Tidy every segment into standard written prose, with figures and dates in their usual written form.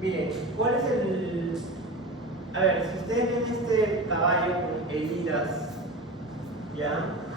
Miren, ¿cuál es el...? A ver, si ustedes ven este caballo con heridas, ¿ya?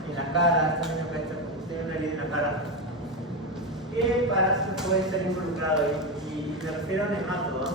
En la cara, también acá tiene una herida en la cara. ¿Qué parásito puede estar involucrado? Y me refiero a nematodo,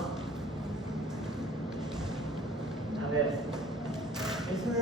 ¿no? A ver, es una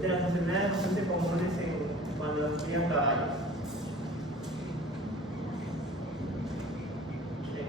de las enfermedades bastante comunes cuando crían caballos.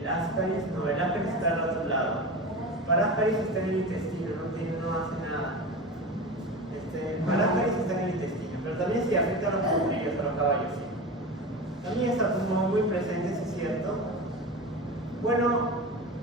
El Ascaris, no, el Ascaris está al otro lado. Para Ascaris está en el intestino, no hace nada. Para Ascaris está en el intestino, pero también sí afecta a los potrillos, a los caballos. Sí. También está muy presente, eso es cierto. Bueno,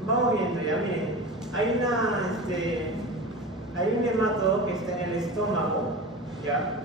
vamos viendo ya, miren. Hay un nematodo que está en el estómago, ¿ya?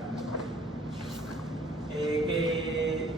El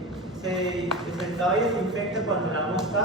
caballo se infecta cuando la mosca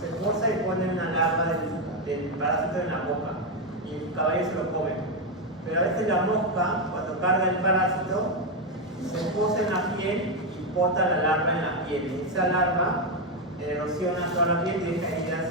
se posa y pone una larva del parásito en la boca y el caballo se lo come. Pero a veces la mosca, cuando carga el parásito, se posa en la piel y bota la larva en la piel. Y esa larva erosiona toda la piel y deja heridas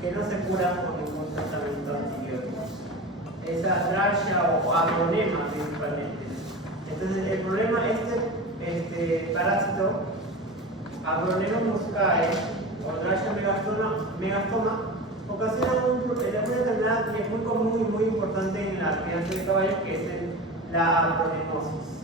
que no se curan con ningún tratamiento antibiótico. Esa racha o agronema principalmente. Entonces el problema, este parásito, Agronema muscae o racha megastoma, ocasiona una enfermedad que es muy común y muy importante en la crianza de caballos, que es la apronemosis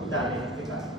cutánea en este caso.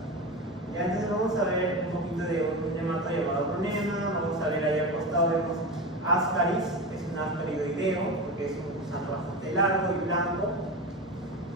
Ya, entonces vamos a ver un poquito de un nematodo llamado agronema. Vamos a ver ahí al costado, vemos Ascaris, es un ascaridoideo, porque es un gusano bastante largo y blanco,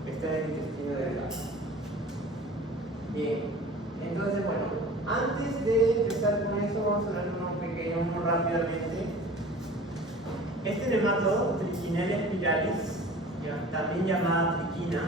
que está en el intestino delgado. Bien, entonces bueno, antes de empezar con eso, vamos a hablar muy rápidamente. Este nematodo, Trichinella spiralis, también llamada triquina,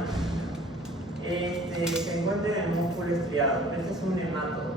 se encuentra en el músculo estriado. Este es un nematodo.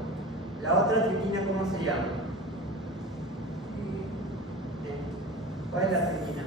La otra triquina, ¿cómo se llama? ¿Cuál es la triquina?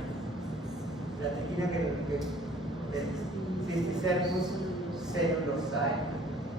La triquina que Cysticercus cellulosae.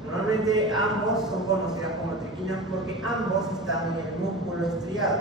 Normalmente ambos son conocidas como triquinas porque ambos están en el músculo estriado.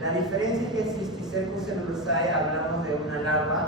La diferencia es que Cysticercus cellulosae hablamos de una larva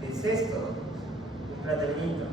de cesto, un fraternito,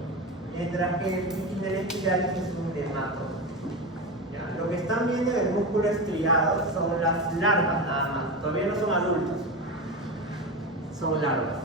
mientras que el Trichinella spiralis es un nematodo. Lo que están viendo en el músculo estriado son las larvas nada más, todavía no son adultos, son larvas.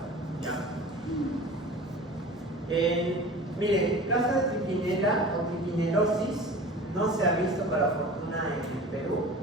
Miren, caso de trichinela o trichinelosis no se ha visto para fortuna en Perú,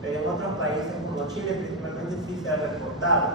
pero en otros países como Chile principalmente sí se ha reportado.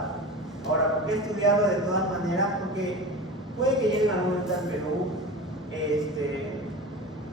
Ahora, ¿por qué he estudiado de todas maneras? Porque puede que llegue algún momento al Perú,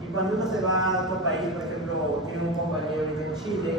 y cuando uno se va a otro país, por ejemplo, tiene un compañero que está en Chile,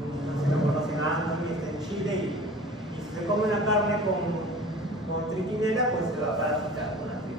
no sé si lo conocen a Anthony, está en Chile, y si se come una carne con trichinela, pues se va a parasitar con la trichinela.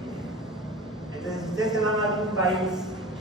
Entonces, si ustedes se van a algún país,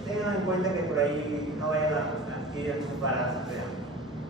tengan en cuenta que por ahí no vayan a adquirir un parásito.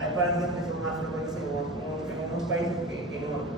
Hay parásitos que son más frecuentes en un país que en otro.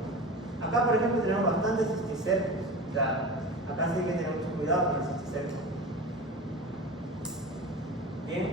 Acá, por ejemplo, tenemos bastantes cisticercos. O sea, acá sí hay que tener mucho cuidado con los cisticercos. Bien.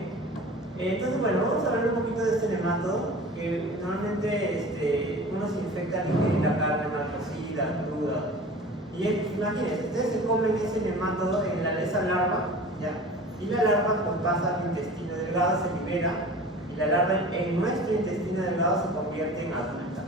Entonces, bueno, vamos a hablar un poquito de este nematodo, que normalmente uno se infecta al ingerir la carne mal cocida, cruda. Y imagínense, ustedes se comen ese nematodo en esa larva, ¿ya? Y la larva pues, pasa al intestino delgado, se libera, y la larva en nuestro intestino delgado se convierte en adulta.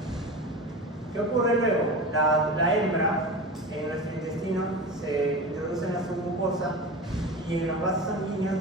¿Qué ocurre luego? La hembra en nuestro intestino se introduce en la submucosa y en los vasos sanguíneos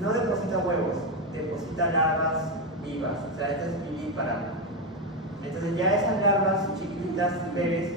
no deposita huevos, deposita larvas vivas, o sea, esto es vivípara. Entonces ya esas larvas chiquititas, bebés,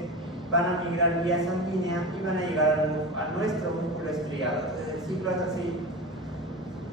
van a migrar vía sanguínea y van a llegar a nuestro músculo estriado. Entonces el ciclo es así.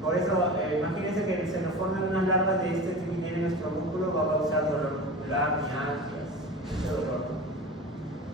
Por eso, imagínense que se nos formen unas larvas de este trichinella en nuestro músculo, va a causar dolor muscular, mialgias, mucho dolor.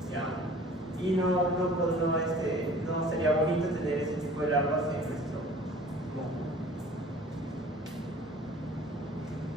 ¿Ya? Y no sería bonito tener ese tipo de larvas en nuestro músculo.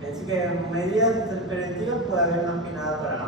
Así que medidas preventivas puede haber más que nada para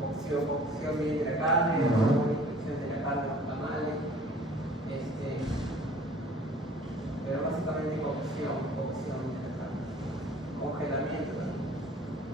cocción bien de la carne, cocción de la carne, los tamales, pero básicamente cocción de la carne, congelamiento también.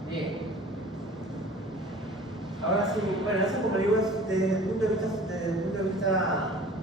Bien, sí, bueno, eso como digo es desde el punto de vista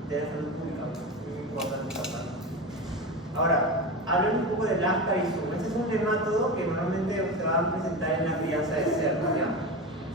de la salud pública, es muy importante esta parte. Ahora, hablemos un poco del ascarisum. Este es un nemátodo que normalmente se va a presentar en la crianza de cerdos, ¿ya?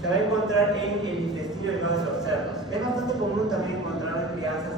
Se va a encontrar en el intestino delgado de los cerdos. Es bastante común también encontrarlo en crianzas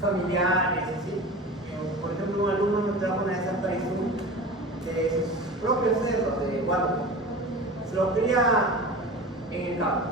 familiares, ¿sí? Por ejemplo, un alumno me trajo una de esas ascarisum de sus propios cerdos, de guardo. Se los cría en el campo,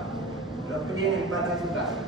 los cría en el patio de su casa.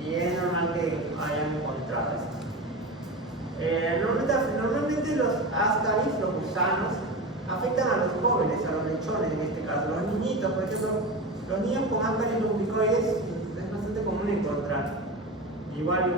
Y es normal que hayan encontrado eso. Normalmente los ascaris, los gusanos, afectan a los jóvenes, a los lechones en este caso, los niñitos, por ejemplo, los niños con ascaris lumbricoides es bastante común encontrar. Igual en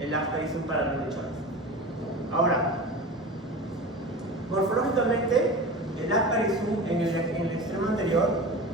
el ascarisum para los lechones. Ahora, morfológicamente, el ascarisum en el extremo anterior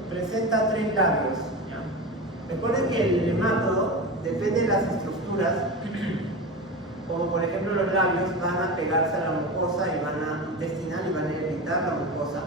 presenta 3 labios. ¿Ya? Recuerden que el nemátodo depende de las estructuras, como por ejemplo los labios van a pegarse a la mucosa intestinal y van a irritar la mucosa.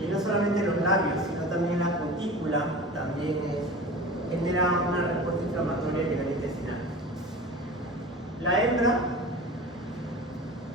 Y no solamente los labios, sino también la cutícula también genera una respuesta inflamatoria a nivel intestinal. La hembra,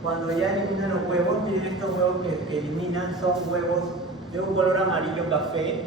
cuando ya elimina los huevos, tienen estos huevos que eliminan, son huevos de un color amarillo café,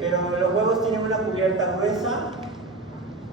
pero los huevos tienen una cubierta gruesa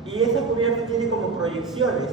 y esa cubierta tiene como proyecciones,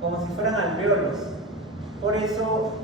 como si fueran alvéolos. Por eso,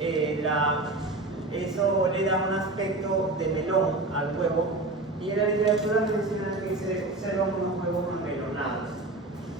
eso le da un aspecto de melón al huevo, y en la literatura menciona que se observan unos huevos amelonados,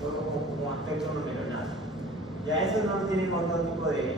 huevos con aspecto amelonado. Ya esos no tienen otro tipo de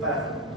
parásito.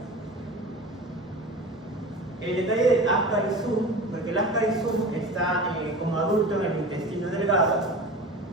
El detalle del ascarisum, porque el ascarisum está como adulto en el intestino delgado,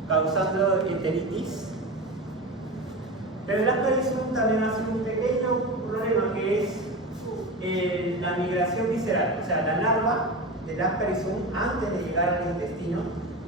causando enteritis. Pero el ascarisum también hace un pequeño problema, que es la migración visceral. O sea, la larva del ascarisum, antes de llegar al intestino,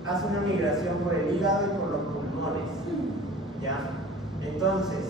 hace una migración por el hígado y por los pulmones. ¿Ya? Entonces,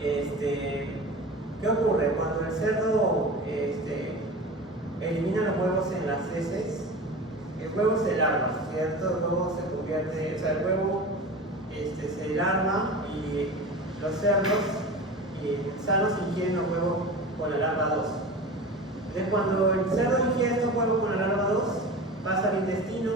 ¿qué ocurre? Cuando el cerdo elimina los huevos en las heces, el huevo se larva, ¿cierto? El huevo se convierte, o sea, el huevo se larva y los cerdos sanos ingieren los huevos con la larva 2. Entonces, cuando el cerdo ingiere estos huevos con la larva 2, pasa al intestino,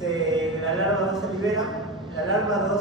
la larva 2 se libera, la larva 2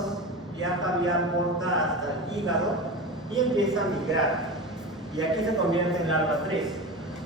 viaja vía porta hasta el hígado y empieza a migrar. Y aquí se convierte en larva 3.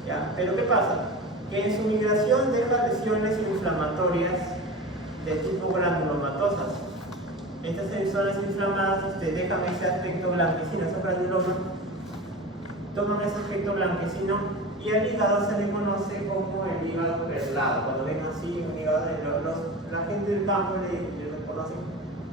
¿Ya? Pero ¿qué pasa? Que en su migración deja lesiones inflamatorias de tipo granulomatosas. Estas zonas inflamadas dejan ese aspecto blanquecino, esos granulomas toman ese aspecto blanquecino, y al hígado se le conoce como el hígado perlado. Cuando ven así un hígado, la gente del campo le conoce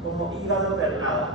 como hígado perlado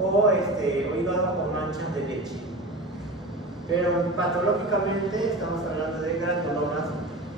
o hígado con manchas de leche. Pero patológicamente estamos hablando de granulomas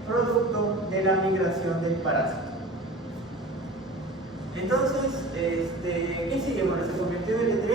producto de la migración del parásito. Entonces, ¿qué sigue? Bueno, se convirtió en L3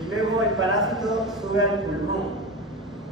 y luego el parásito sube al pulmón.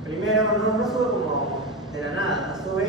Primero no sube como de la nada, sube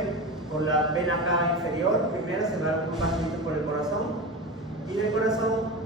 por la vena cava inferior. Primero se va un pasito por el corazón, y del corazón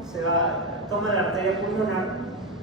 toma la arteria pulmonar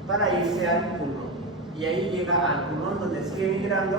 para irse al pulmón. Y ahí llega al pulmón, donde sigue migrando,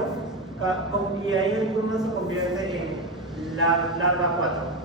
y ahí el pulmón se convierte en la larva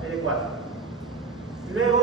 4, L4. Luego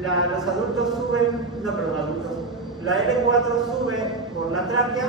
los adultos suben, la L4 sube por la tráquea,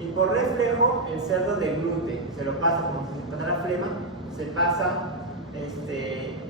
y por reflejo el cerdo deglute, se lo pasa como si se pasara flema, se pasa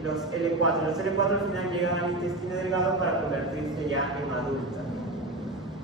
los L4. Los L4 al final llegan al intestino delgado para convertirse ya en adulta.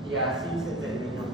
Y así se terminó.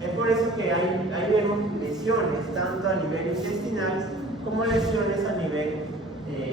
Es por eso que ahí vemos lesiones, tanto a nivel intestinal como lesiones a nivel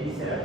visceral.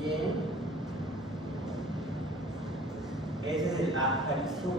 Bien. Ese es el ascarisum.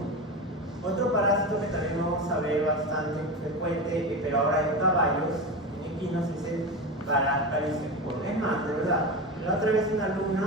Otro parásito que también vamos a ver bastante frecuente, pero ahora en caballos, en equinos, es el parascarisum. Es más, de verdad, la otra vez una alumna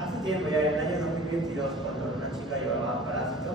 hace tiempo, ya en el año 2022, cuando una chica llevaba parásito,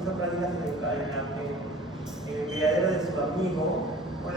hizo prácticas en el criadero de su amigo, en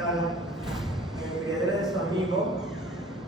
el criadero de su amigo,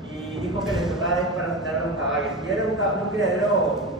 y dijo que le tocaba desparasitar a los caballos. Y era un criadero,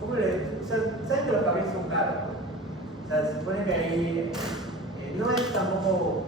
¿cómo le? O sea, saben que los caballos son caros, ¿no? O sea, se supone que ahí no es tampoco,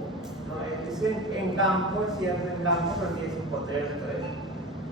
no, es en campo, es cierto, en campo, pero tiene sus potreros y todo eso.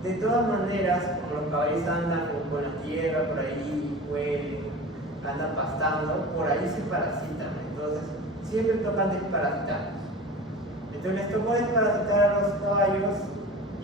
De todas maneras, como los caballos andan con la tierra, por ahí huelen, andan pastando, por ahí se parasitan. Entonces, siempre tocan desparasitar. Entonces les tocó desparasitar a los caballos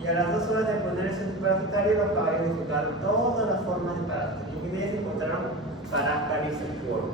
y a las 2 horas de ponerse el desparasitario, los caballos defecaron todas las formas de parasitar. Y en ellas encontraron paráscaris en polvo.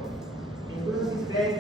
Incluso si ustedes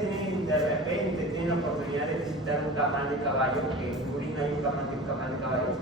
de repente tienen la oportunidad de visitar un camal de caballos, que en Turín hay un camal de caballos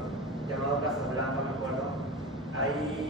llamado Casablanca, me acuerdo. Ahí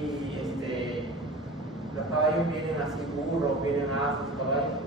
los caballos vienen así, burros, vienen asnos, caballos,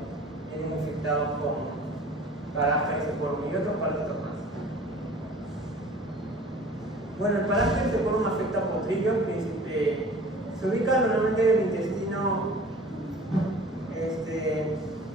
vienen infectados con paráscaris de polvo y otros parásitos más. Bueno, el paráscaris de polvo afecta a potrillos, se ubica normalmente en el intestino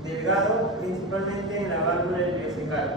delgado, principalmente en la válvula ileocecal.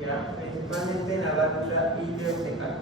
¿Ya? Principalmente en la válvula ileocecal.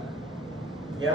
¿Ya?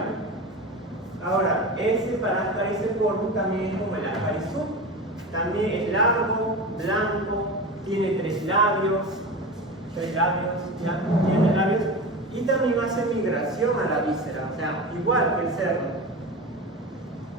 Ahora, ese paráscaris de polvo también es como el ascaris sub. También es largo, blanco, tiene 3 labios, ¿ya? Tiene 3 labios, y también hace migración a la víscera, o sea, igual que el cerdo.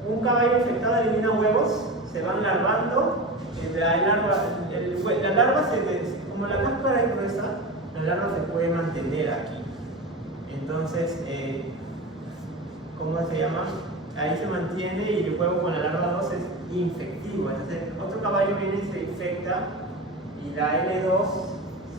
Un caballo infectado elimina huevos, se van larvando, la larva como la cáscara es gruesa, la larva se puede mantener aquí. Entonces, ¿cómo se llama? Ahí se mantiene y el huevo con la larva 2 es infectivo. Entonces, otro caballo viene y se infecta y la L2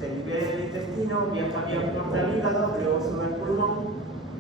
se libera del intestino, viaja por el hígado, luego sube el pulmón,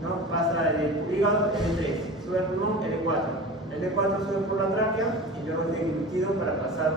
¿no? Pasa del hígado L3, sube el pulmón L4. El L4 sube por la tráquea y luego es deglutido para pasar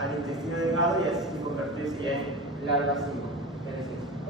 al intestino delgado y así convertirse ya en larva 5.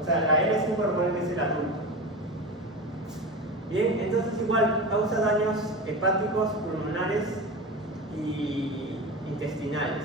O sea, la L5 recuerden que es el adulto. Bien, entonces igual causa daños hepáticos, pulmonares y intestinales.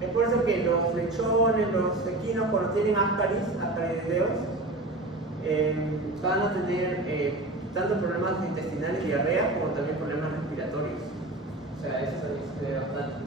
Es por eso que los lechones, los equinos, cuando tienen ascarideos, van a tener tanto problemas intestinales, diarrea, como también problemas respiratorios. O sea, eso se ve bastante.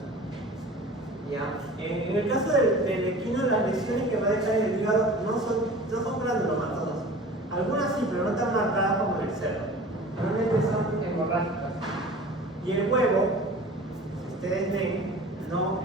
¿Ya? En el caso del equino, las lesiones que va a dejar en el hígado no son granulomatomas. Algunas sí, pero no tan marcadas como en el cerdo. Normalmente son hemorrágicas. Y el huevo, si ustedes ven, no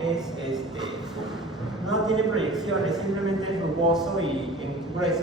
tiene proyecciones, simplemente es rugoso y grueso,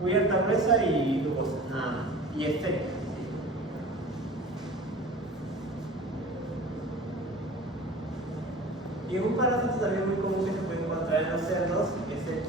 cubierta gruesa y rugosa, nada más. Y estéril. Y un parásito también muy común que se puede encontrar en los cerdos es el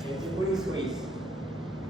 Trichuris suis,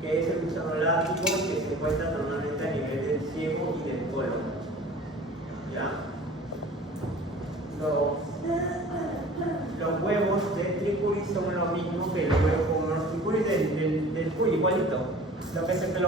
que es el gusano láctico que se encuentra normalmente a nivel del ciego y del cuero. ¿Ya? Los huevos de Trichuris son lo mismo que el huevo como los Trichuris del cuy, igualito. Lo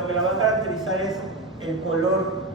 que lo va a caracterizar es el color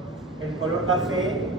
café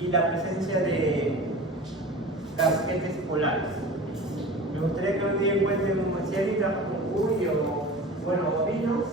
y la presencia de casquetes polares. Me gustaría que hoy día encuentren cielitas con cuy o, bueno, bovinos,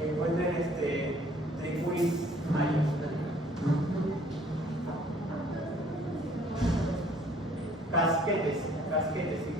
encuentren Trichuris mayos.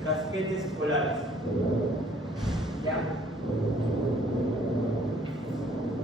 Casquetes polares. ¿Ya?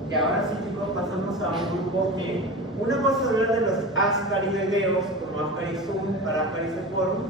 Y ahora sí, chicos, pasamos a un grupo que una cosa es hablar de los ascaridoideos, como Ascarisum, para Ascarisoforum,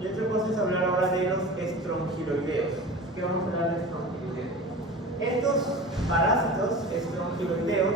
y otra cosa es hablar ahora de los estrongiloideos. ¿Qué vamos a hablar de estrongiloideos? Estos parásitos estrongiloideos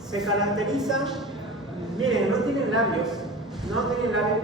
se caracterizan, miren, no tienen labios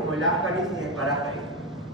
como el Ascaris ni el Paráscaris.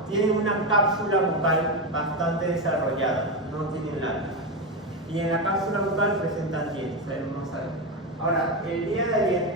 Tienen una cápsula bucal bastante desarrollada, no tienen labios. Y en la cápsula bucal presentan dientes, vamos a ver. Ahora, el día de ayer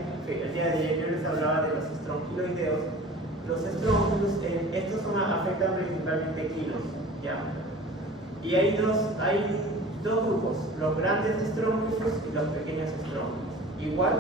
yo les hablaba de los estrongiloideos. Los estróngilos, estos afectan principalmente equinos, ¿ya? Y hay dos grupos, los grandes estróngilos y los pequeños estróngilos. Igual,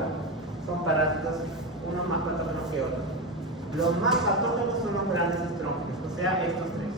son parásitos unos más patógenos que otros. Los más patógenos son los grandes estróngilos, o sea, estos tres.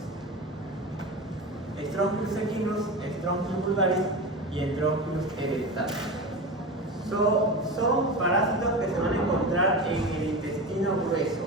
Strongylos equinus, Strongylos vulgaris y Strongylos edentatus. Son parásitos que se van a encontrar en el intestino grueso,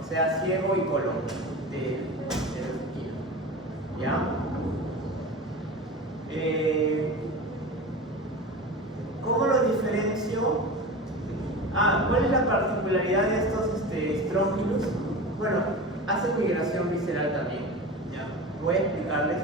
o sea, ciego y colon de los equinos. ¿Ya? ¿Cómo lo diferencio? ¿Cuál es la particularidad de estos Strongylos? Bueno, hacen migración visceral también. ¿Ya? Voy a explicarles.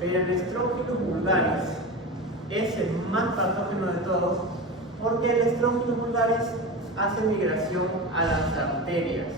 Pero el Strongylos vulgaris es el más patógeno de todos, porque el Strongylos vulgaris hace migración a las arterias,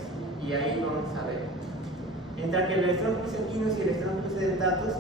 y ahí vamos a ver. Mientras que el Strongylos equinus y el Strongylos edentatus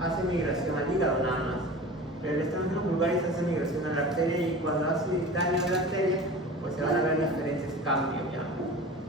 hacen migración al hígado nada más. Pero el Strongylos vulgaris hace migración a la arteria, y cuando hace daño a la arteria, pues se van a ver diferentes cambios, ¿ya?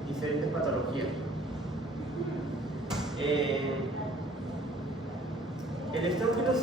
Diferentes patologías. El Strongylos,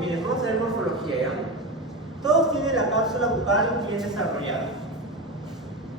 miren, vamos a ver morfología, ¿ya? Todos tienen la cápsula bucal bien desarrollada.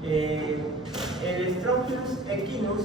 El Strongylos equinus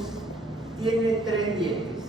tiene 3 dientes,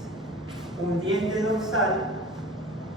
un diente dorsal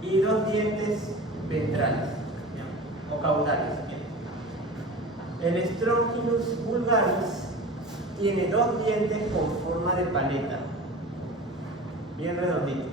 y 2 dientes ventrales, ¿ya? O caudales. El Strongylos vulgaris tiene 2 dientes con forma de paleta, bien redonditos.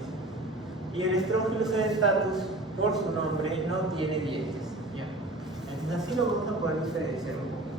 Y el Strongylos edentatus, por su nombre, no tiene dientes. ¿Ya? Entonces así lo vamos a poder diferenciar un poco.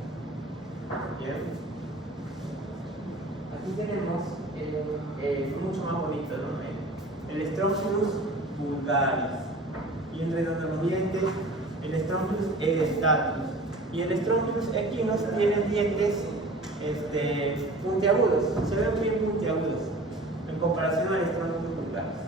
¿Bien? Aquí tenemos mucho más bonito, ¿no? El Strongylos vulgaris. Y entre los dientes, el Strongylos edentatus. Y el Strongylos equinus tiene dientes puntiagudos, se ven bien puntiagudos en comparación al Strongylos vulgaris.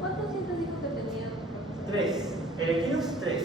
¿Cuántos dientes dijo que tenía? 3. El equinus 3.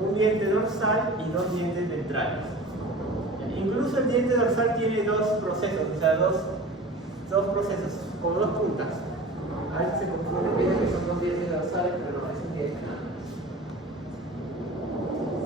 Un diente dorsal y 2 dientes ventrales. Incluso el diente dorsal tiene 2 procesos, o sea, dos procesos, con 2 puntas. A veces se confunde, piensan que son 2 dientes dorsales, pero no, es un diente nada.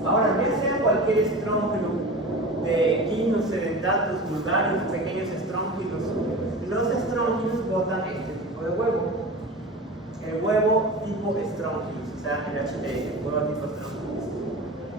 Ahora, bien sea cualquier estróngilo de equinus, edentatus, vulgaris, pequeños estróngilos, los estróngilos botan este tipo de huevo. El huevo tipo estróngilos, o sea, el HT, huevo tipo estróngilos.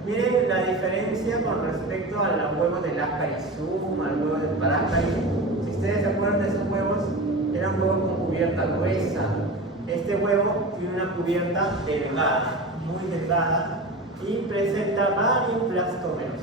Miren la diferencia con respecto al huevo de Lacarizum, al huevo de Paracari. Si ustedes se acuerdan de esos huevos, eran huevos con cubierta gruesa. Este huevo tiene una cubierta delgada, muy delgada, y presenta varios blastómeros.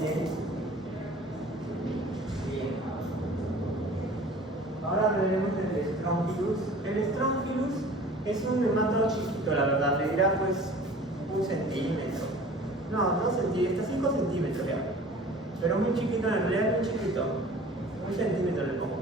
Bien. Ahora hablaremos del Strongylos. El Strongylos es un nemátodo chiquito, la verdad, medirá pues 1 centímetro. No centímetros, hasta 5 centímetros ya. Pero muy chiquito, en realidad muy chiquito. 1 centímetro le pongo.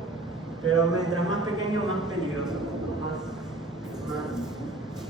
Pero mientras más pequeño, más peligroso, más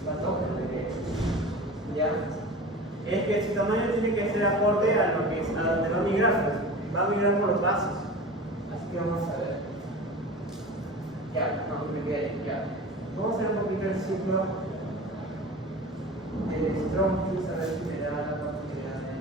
patógeno que ¿ya? Es que su tamaño tiene que ser acorde a donde va a migrar, pues. Va a migrar por los vasos. Así que vamos a ver. Ya, no me queda ya. Vamos a hacer un poquito el ciclo del Strongylos, a ver si me da la oportunidad de.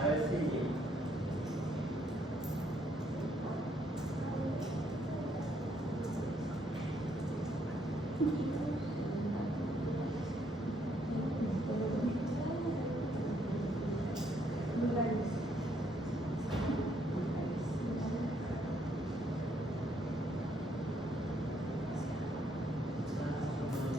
A ver si.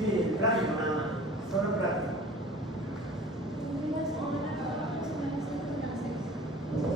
Sí, práctico nada más, solo práctico.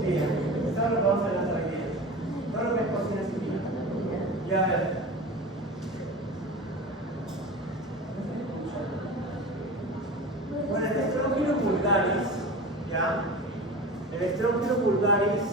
Sí, todo lo que vamos a ver hasta aquí. Todo lo que es cocina civil. Ya ver. Bueno, el Strongylos vulgaris, ¿ya? El Strongylos vulgaris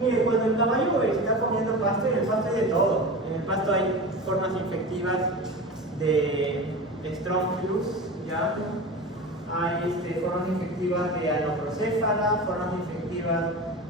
Mire, cuando el caballo está comiendo pasto, en el pasto hay de todo. En el pasto hay formas infectivas de Strongylosis, ¿ya? Hay formas infectivas de Anoprocéfala, formas infectivas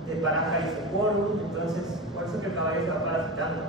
de Paracarisoporum, entonces por eso que el caballo se va parasitando.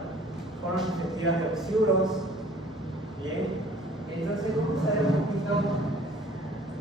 Formas infectivas de Oxiuros, bien. Entonces vamos a ver un poquito.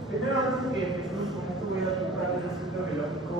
Primero, antes que empecemos con esto, voy a tocar el ciclo biológico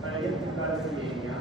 para identificarse bien, ¿ya?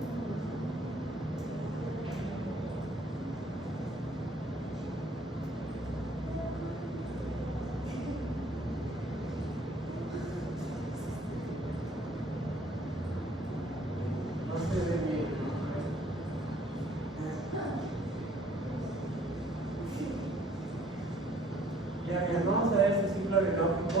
Vamos a ver este ciclo biológico.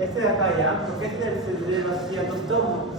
Este de acá ya, porque este es el de los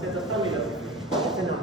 cetostómidos. Este no.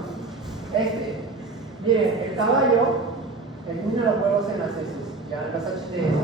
Miren, el caballo elimina los huevos en las heces, ya, en las HTS.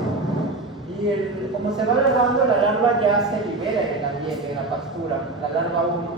Y como se va alargando, la larva ya se libera en el ambiente, en la pastura. La larva 1.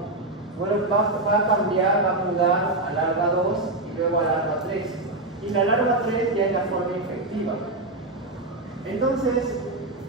Bueno, va a cambiar, va a mudar a larva 2 y luego a larva 3. Y la larva 3 ya es la forma infectiva. Entonces,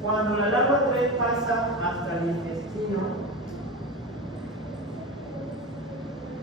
cuando la larva 3 pasa hasta el intestino,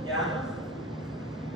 ¿ya?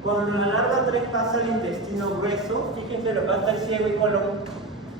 Cuando la larva 3 pasa al intestino grueso, fíjense lo que va a estar ciego y colón,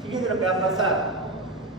fíjense lo que va a pasar.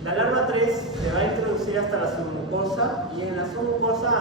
La larva 3 se va a introducir hasta la submucosa y en la submucosa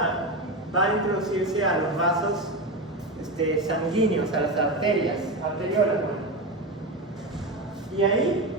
va a introducirse a los vasos sanguíneos, a las arteriolas. Bueno. Y ahí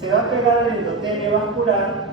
se va a pegar al endotelio vascular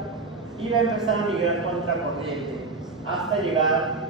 y va a empezar a migrar contracorriente hasta llegar,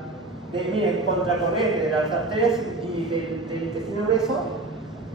miren, contracorriente de las arterias y del intestino grueso,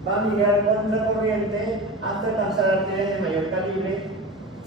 va a migrar contracorriente hasta alcanzar arterias de mayor calibre,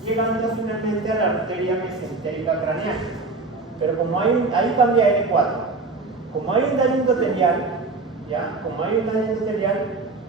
llegando finalmente a la arteria mesentérica craneal. Pero como ahí cambia L4, como hay un daño endotelial, ¿ya? Como hay un daño endotelial,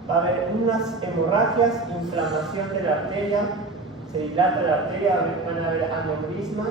va a haber unas hemorragias, inflamación de la arteria, se dilata la arteria, van a haber aneurismas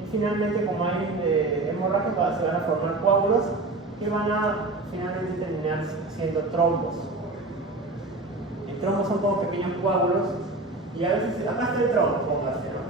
y finalmente, como hay hemorragias, se van a formar coágulos que van a finalmente terminar siendo trombos. El trombos son como pequeños coágulos y a veces, acá está el trombo, póngase, ¿no?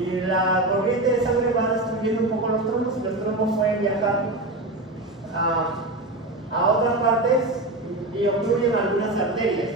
Y la corriente de sangre va destruyendo un poco los trombos y los trombos pueden viajar a otras partes y ocluyen algunas arterias.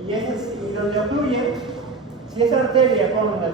Y donde ocluyen, si esa arteria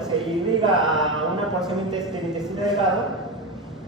se irriga a una porción del intestino delgado,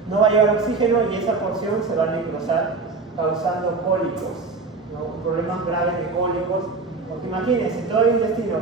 no va a llevar oxígeno y esa porción se va a necrosar, causando cólicos, ¿no? Problemas graves de cólicos. Porque imagínense, todo el intestino,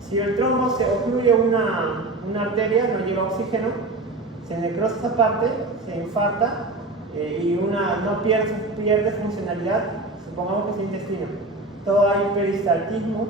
si el trombo se ocluye una arteria, no lleva oxígeno, se necrosa esa parte, se infarta y no pierde funcionalidad, supongamos que es el intestino. Todo hay peristaltismo,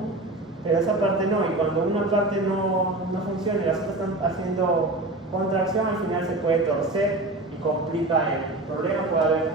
pero esa parte no, y cuando una parte no funciona y las otras están haciendo contracción, al final se puede torcer y complica el problema, puede haber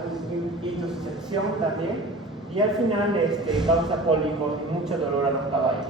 intususcepción también, y al final causa cólicos y mucho dolor a los caballos.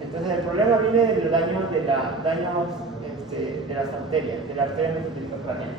Entonces el problema viene del daño de las arterias, de la arteria mesentérica craneal.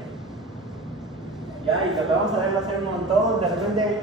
Ya, y lo que vamos a ver va a ser un montón, de repente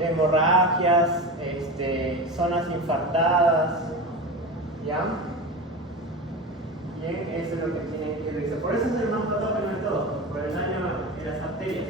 hemorragias, zonas infartadas, ¿ya? Bien, eso es lo que tienen que revisar. Por eso es el más patógeno de todo, por el daño de las arterias.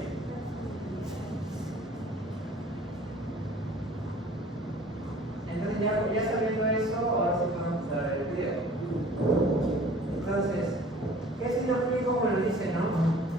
dice, ¿no?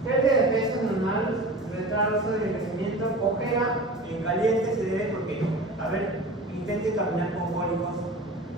Pérdida de peso normal, retraso de crecimiento, cojera en caliente se debe porque, a ver, intente caminar con cólicos,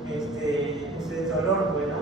ese dolor, bueno.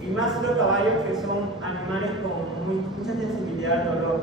Y más los caballos que son animales con mucha sensibilidad al dolor.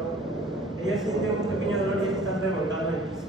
Ellos sienten un pequeño dolor y se están revolcando en el piso.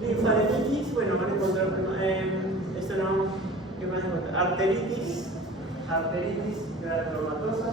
Linfadenitis, bueno, van a encontrar, esto no, ¿qué van a encontrar? Arteritis granulomatosa,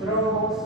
trombos.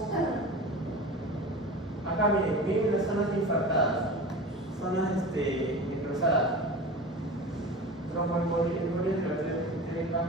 Acá miren las zonas infartadas, zonas necrosadas, tromboembolias de la arteria periférica.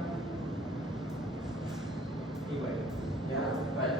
Y bueno, ya,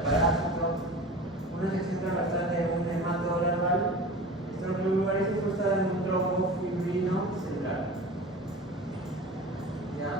parásito, una sección transversal de un hemato larval. Estos lugares se incrustan en un trombo fibrino celular. ¿Ya?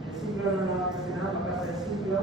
El ciclo no lo hemos mencionado, acá está el ciclo,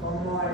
como el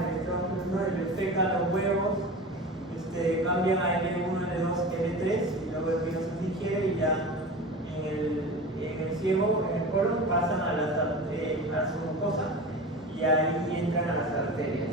defeca los huevos, cambian a L1, L2, L3, y luego el vino se digiere y ya en el ciego, en el colon, pasan a su mucosa y ahí entran a las arterias.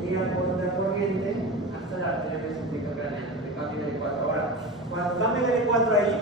Llegan por otra corriente hasta la arteria mesentérica craneal, de cambio de L4. Ahora, cuando cambia de L4 ahí,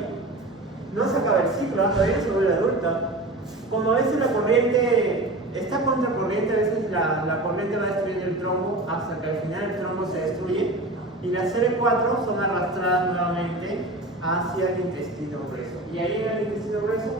no se acaba el ciclo, todavía se vuelve adulta. Como a veces la corriente está contracorriente, a veces la corriente va destruyendo el trombo hasta que al final el trombo se destruye y las L4 son arrastradas nuevamente hacia el intestino grueso. Y ahí en el intestino grueso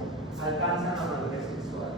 alcanzan la madurez sexual.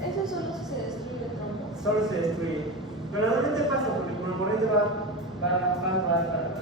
¿Eso solo se destruye el trombo? Solo se destruye. Pero normalmente pasa porque como la corriente va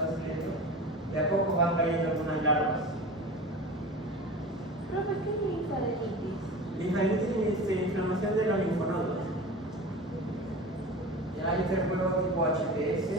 subiendo, de a poco van cayendo algunas larvas. Profe, ¿qué es linfadenitis? Linfadenitis es inflamación de los linfonodos. Ya hay este huevo tipo HTS.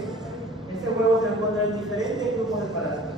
Este huevo se encuentra en diferentes grupos de parásitos.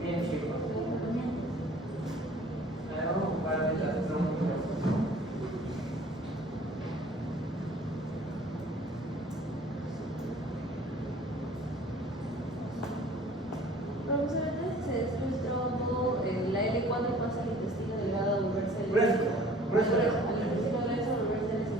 Bien, chicos. Ahora vamos a ocupar metastrón. Profesor, entonces se destruye el trombo, la L4 pasa al intestino delgado a volverse al Grueso. al intestino grueso a volverse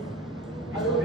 al adulto.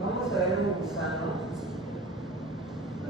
Vamos a ver un gusano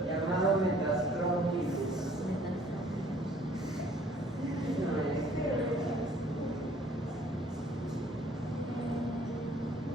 llamado Metastronchilus.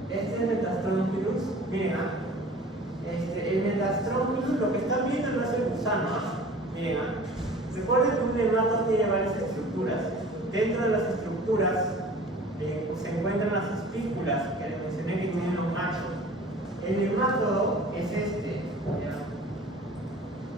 Este es Metastronchilus. Miren, el Metastronchilus, lo que están viendo no es el gusano. Miren, recuerden que un nemato tiene varias estructuras. Dentro de las estructuras se encuentran las espículas que les mencioné que tienen los machos. El nemátodo es ¿ya?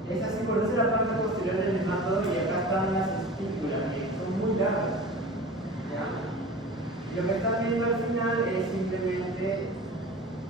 Es así, por eso es la parte posterior del nemátodo y acá están las espículas, que son muy largas. ¿Ya? Y lo que están viendo al final es simplemente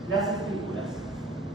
las espículas.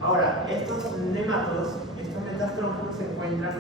Ahora, estos nemátodos, estos metastróficos se encuentran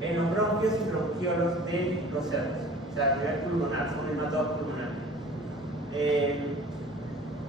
en los bronquios y bronquiolos de los cerdos. O sea, a nivel pulmonar, son nematodos pulmonares.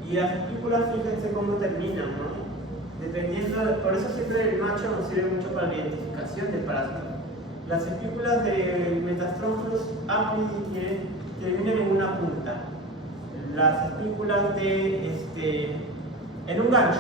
Y las espículas, fíjense cómo terminan, ¿no? Dependiendo, por eso siempre el macho nos sirve mucho para la identificación del parásito. Las espículas de Metastronchilus amplii terminan en una punta. Las espículas en un gancho.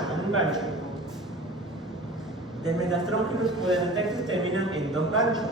De Metastronchilus pudentectus terminan en dos ganchos.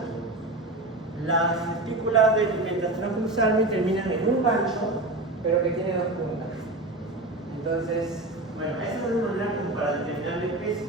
Las espículas del Metastronchilus albi terminan en un gancho, pero que tiene dos puntas. Entonces, bueno, esa es una manera como para determinar la especie.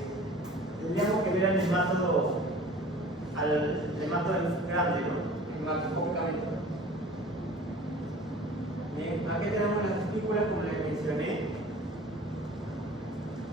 Tendríamos que ver al nemátodo grande, ¿no? El macroscópicamente. Bien, aquí tenemos las espículas como les mencioné.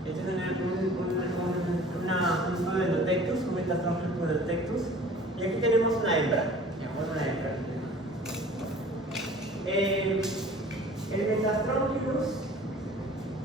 Este es un pudentectus, un Metastronchilus pudentectus. Y aquí tenemos una hembra. El Metastrongylus,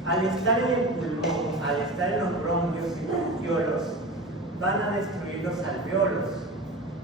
al estar en el pulmón, al estar en los bronquios y bronquiolos, van a destruir los alveolos.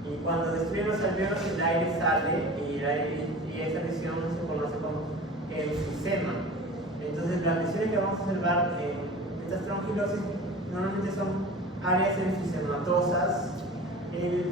Y cuando destruyen los alveolos, el aire sale y esa lesión se conoce como enfisema. Entonces, las lesiones que vamos a observar en metastronglosis normalmente son áreas enfisematosas,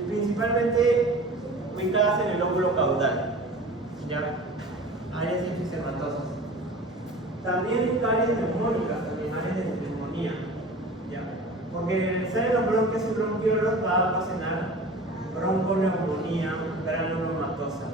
principalmente ubicadas en el lóbulo caudal, ¿ya? Áreas enfisematosas. También hay áreas neumónicas, también áreas de neumonía, ¿ya? Porque el sale de los bronquios y bronquiolos va a ocasionar bronconeumonía granulomatosa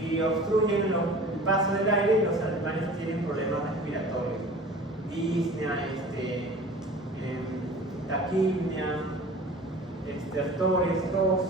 y obstruyen el paso del aire y los animales tienen problemas respiratorios, disnea, taquipnea, estertores, tos,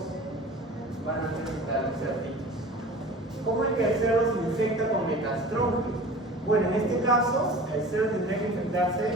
van a necesitar los cerditos. ¿Cómo es que el cerdo se infecta con Metastrongylus? Bueno, en este caso, el cerdo tendría que infectarse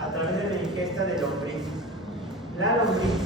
a través de la ingesta de lombriz. La lombriz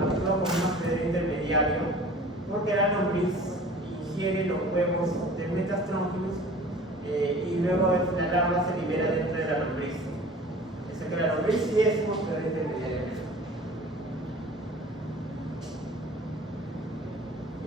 actúa como un hospedero intermediario porque la lombriz ingiere los huevos del Metastrongylus y luego la larva se libera dentro de la lombriz. O sea que la lombriz sí es un hospedero intermediario.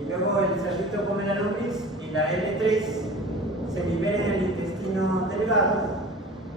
Y luego el cerdito come la lombriz y la L3 se libera en el intestino delgado.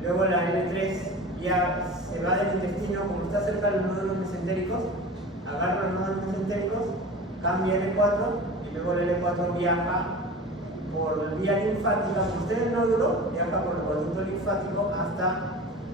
Luego la L3 ya se va del intestino, como está cerca de los nódulos mesentéricos, agarra los nódulos mesentéricos, cambia L4 y luego el L4 viaja por vía linfática, como está en el nódulo, viaja por el conducto linfático hasta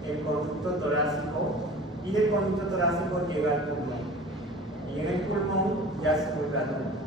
el conducto torácico y del conducto torácico llega al pulmón. Y en el pulmón ya se vuelve adulto.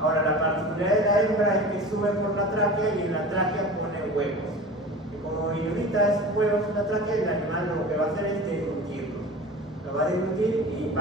Ahora, la particularidad de la hembra es que sube por la tráquea y en la tráquea pone huevos. Y como irrita esos huevos en la tráquea, el animal lo que va a hacer es deglutirlos. Lo va a deglutir y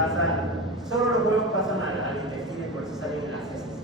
solo los huevos pasan al intestino y por eso salen en las heces.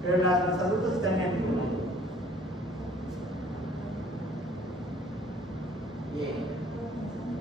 Pero los adultos están en el pulmón. Bien.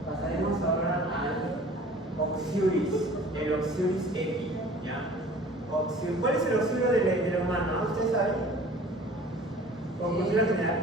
Pasaremos ahora al Oxyuris, el Oxyuris equi, ¿ya? ¿Cuál es el oxígeno del humano? ¿Usted sabe? Con cultura general.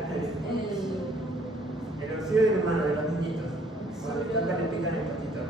El oxígeno del humano, de los niñitos. Cuando le tocan, le pican el patito.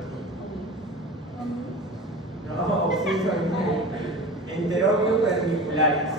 No, oxígeno enterobium vermicularis.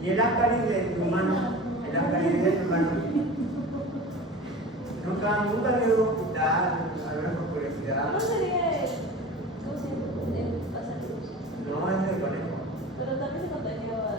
Y el ascaris del humano. El ascaris del humano. Nunca han ido a un hospital, a ver por curiosidad. ¿No sería el pasatiempo? No, es de conejo. Pero también se contagiaba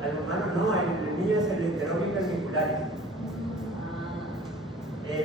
al humano no, el niño es el enterobium vermicularis. El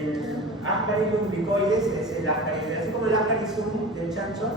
ascaris lumbricoides es el ascaris, así como el ascaris del chancho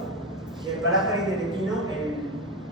y el parascaris del equino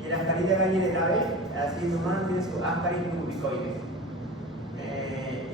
y el ascaris de galla y del ave, así el humano tiene su ascaris lumbricoides.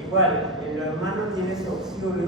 Igual, el humano tiene su oxiuro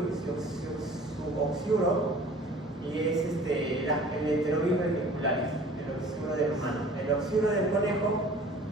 y es el enterobium vermicularis, el oxiuro del humano. El oxiuro del conejo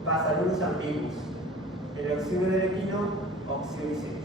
pasa al urus ambiguus. El oxiuro del equino, oxiuris equi.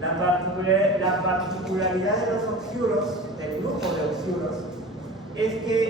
La particularidad de los oxiuros, del grupo de oxiuros, es que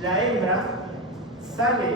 la hembra sale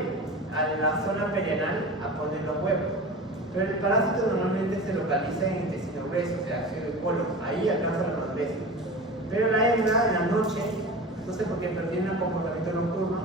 a la zona perianal a poner los huevos. Pero el parásito normalmente se localiza en el intestino grueso, o sea, en el colon, ahí alcanza la madurez. Pero la hembra en la noche, no sé por qué, pero tiene un comportamiento nocturno,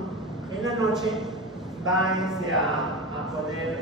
en la noche va a poner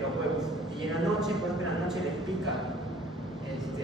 los huevos. Y en la noche, por ejemplo, en la noche les pica a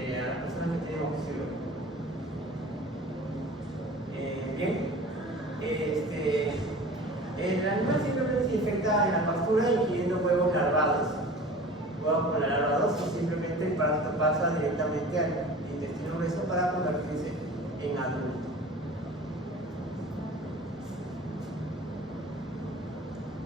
las personas que tienen oxígeno. Bien, el animal simplemente se infecta en la pastura ingiriendo huevos larvados. Huevos con la larva 2 y simplemente el parásito pasa directamente al intestino grueso para convertirse en adulto.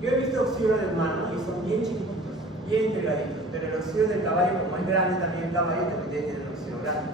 Yo he visto oxígeno de humano y son bien chiquititos, bien delgaditos, pero el oxígeno del caballo, como es grande, también el caballo también debe tener un oxígeno grande.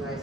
No es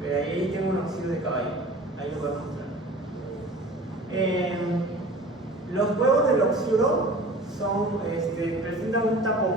pero ahí tengo un oxígeno de caballo, ahí lo voy a mostrar. Los huevos del oxígeno presentan un tapón,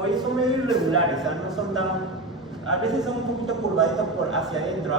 hoy son medio irregulares, no son a veces son un poquito curvaditos hacia adentro,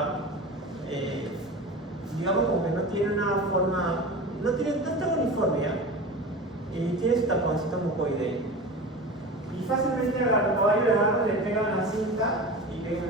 digamos como que no tiene una forma, no está uniforme, y tiene su taponcito mucoideo. Y fácilmente al caballo le agarran, le pegan la cinta y ven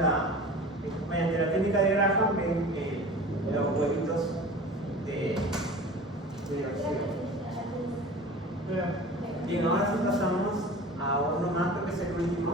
mediante la técnica de Graham, ven los huevitos de oxígeno. Bien, ahora sí pasamos a uno más, creo que es el último,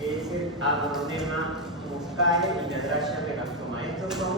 es el Agronema muscae y Nadrasha melastoma. Estos son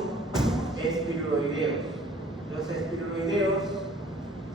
espiroideos. Los espiroideos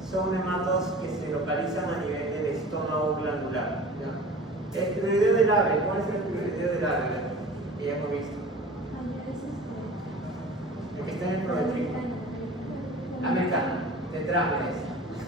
son nematos que se localizan a nivel del estómago glandular. ¿Ya? El espiroideo del ave, ¿cuál es el espiroideo del ave? Que ya hemos visto. El que está en el proventrículo. Americano, tetrámeres.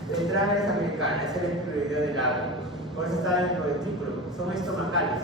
Tetrámeres americana, es el espiroideo del ave. Por eso está en el proventrículo, son estomacales.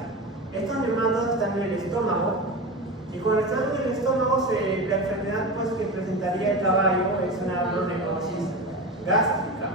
Estos nematos están en el estómago. Y cuando están en el estómago, la enfermedad pues, que presentaría el caballo es una agronecrosis gástrica,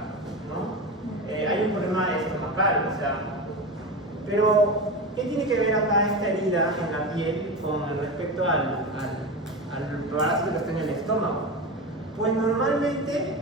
¿no? Hay un problema estomacal, o sea. Pero, ¿qué tiene que ver acá esta herida en la piel con respecto al parásito que está en el estómago? Pues normalmente,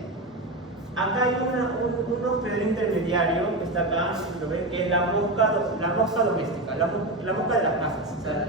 acá hay un hospedero intermediario que está acá, ¿lo ven? Que es la mosca doméstica, la mosca de las casas, o sea,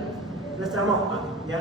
nuestra mosca, ¿ya?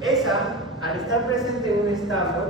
Esa, al estar presente en un establo,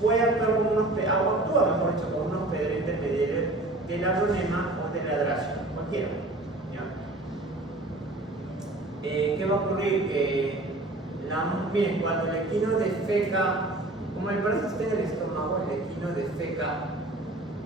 puede actuar como actúa, mejor dicho, como un hospedero intermediario del agronema o de la Nadrasha, cualquiera, ¿ya? ¿Qué va a ocurrir? Miren, cuando el equino defeca, como el parásito está en el estómago, el equino defeca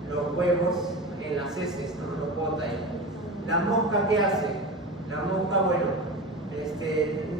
los huevos en las heces, no los bota ahí. ¿La mosca qué hace? La mosca, bueno,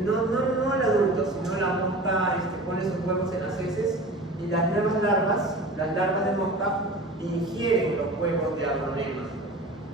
no el adulto, sino la mosca pone sus huevos en las heces y las nuevas larvas, las larvas de mosca, ingieren los huevos de agronema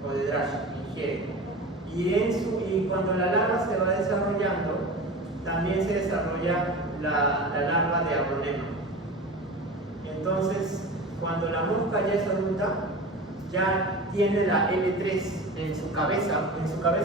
o de drasha, ingieren. Y cuando la larva se va desarrollando, también se desarrolla la larva de agronema. Entonces, cuando la mosca ya es adulta, ya tiene la L3 en su cabeza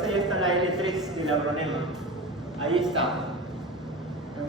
ya está la L3 del agronema. Ahí está,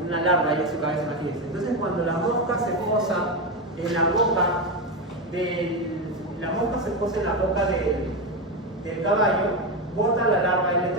una larva ahí en su cabeza, imagínense. Entonces, cuando la mosca se posa en la boca del caballo, bota la larva L3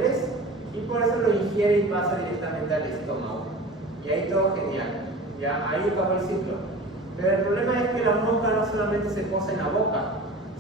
y por eso lo ingiere y pasa directamente al estómago. Y ahí todo genial, ya ahí acabó el ciclo. Pero el problema es que la mosca no solamente se posa en la boca,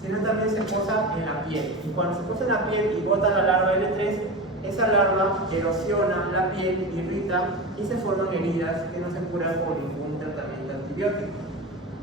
sino también se posa en la piel. Y cuando se posa en la piel y bota la larva L3, esa larva erosiona la piel, irrita y se forman heridas que no se curan por ningún tratamiento antibiótico.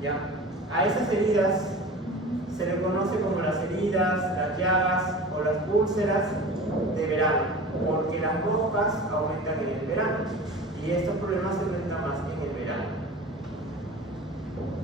¿Ya? A esas heridas se le conoce como las heridas, las llagas o las úlceras de verano, porque las moscas aumentan en el verano y estos problemas se presentan más en el verano.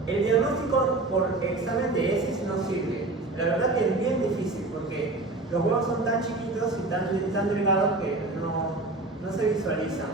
El diagnóstico por examen de heces no sirve. La verdad que es bien difícil porque los huevos son tan chiquitos y tan delgados que no se visualizan.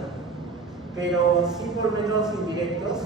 Pero sí por métodos indirectos,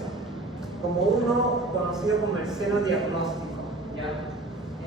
como uno conocido como el seno diagnóstico. ¿Ya?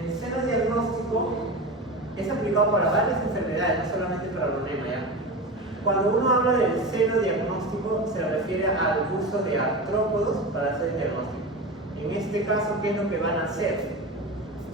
El seno diagnóstico es aplicado para varias enfermedades, no solamente para el agronema, ¿ya? Cuando uno habla del seno diagnóstico, se refiere al uso de artrópodos para hacer el diagnóstico. En este caso, ¿qué es lo que van a hacer?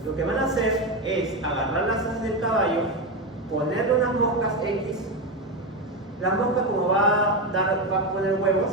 Lo que van a hacer es agarrar las heces del caballo, ponerle unas moscas X. La mosca, como va a poner huevos,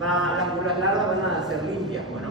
las larvas van a ser limpias, bueno.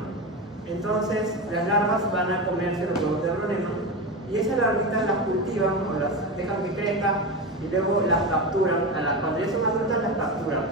Entonces, las larvas van a comerse los huevos de agronema y esas larvitas las cultivan o las dejan que crezcan y luego las capturan. Cuando ya son adultas, las capturan.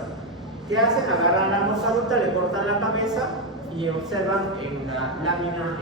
¿Qué hacen? Agarran a la mosca adulta, le cortan la cabeza y observan en la lámina,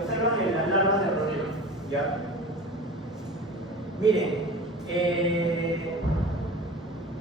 observan en las larvas de agronema. ¿Ya? Miren,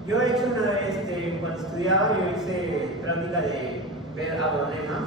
yo he hecho una vez, cuando estudiaba, yo hice práctica de ver agronema,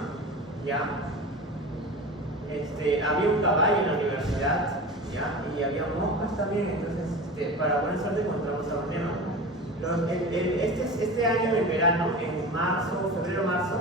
¿ya? Había un caballo en la universidad, ¿ya? Y había moscas también, entonces, para buena suerte encontramos agronema. Este año en verano, en febrero-marzo,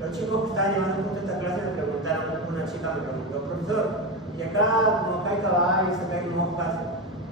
los chicos que estaban llevando un punto de esta clase me preguntaron, una chica me preguntó, profesor, y acá, como acá hay caballos, acá hay moscas,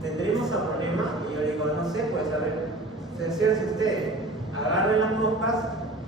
¿tendremos agronema? Y yo le digo, no sé, pues a ver, sencillos ustedes, agarren las moscas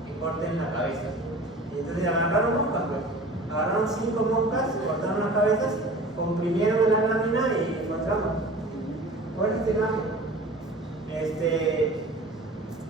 y corten la cabeza. Y entonces agarraron moscas, pues. Agarraron 5 moscas, cortaron las cabezas, comprimieron la lámina y encontraron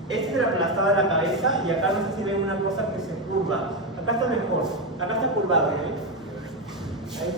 este se le aplastaba la cabeza y acá no sé si ven una cosa que se curva. Acá está mejor, acá está curvado, ¿eh? Ahí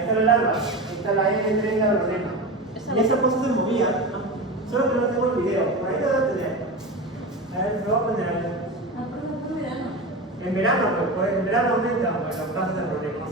está la larva, ahí está la L3 de la Ronema. Y esa cosa se movía, ¿no? Solo que no tengo el video, por ahí lo voy a tener. A ver, lo voy a poner ahí. En verano, pues en verano aumentan pues, los casos de problemas.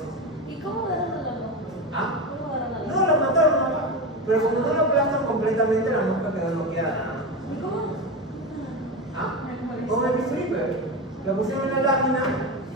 ¿Y cómo agarran la mosca? ¿Ah? ¿Cómo agarran la No, mosca? lo mataron acá. Pero como no lo aplastan completamente, la mosca quedó bloqueada. ¿Y cómo? ¿Ah? Como el bisturí, pues. Lo pusieron en la lámina,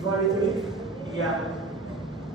con el bisturí, y ya.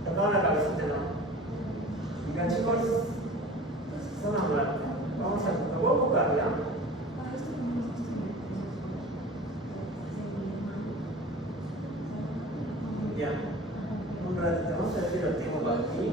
Tocaron la cabecita, ¿no? Y ya, chicos, son a muerte. Vamos a buscar. Voy a buscar, ¿ya? Ya. Un ratito, vamos a ver si lo tengo por aquí.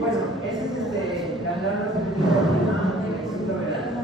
Bueno, ese es la larva del problema en el ciclo verano.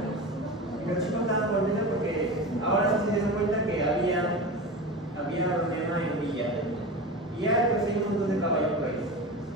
Y los chicos estaban volviendo porque ahora sí se dieron cuenta que había problema en Villa. Y ya pues hay un montón de caballos por ahí.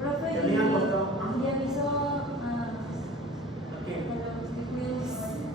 Profe, Te habían costado. y avisó a ¿A qué? los que cuiden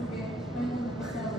porque ven demasiado.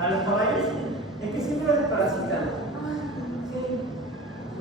¿A los caballos? Es que siempre los desparasitan. Sí.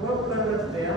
Voy a buscar la tutea.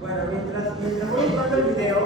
Bueno, mientras voy buscando el video,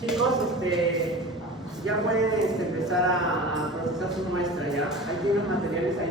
chicos, ya pueden empezar a procesar su muestra, ¿ya? Hay unos materiales ahí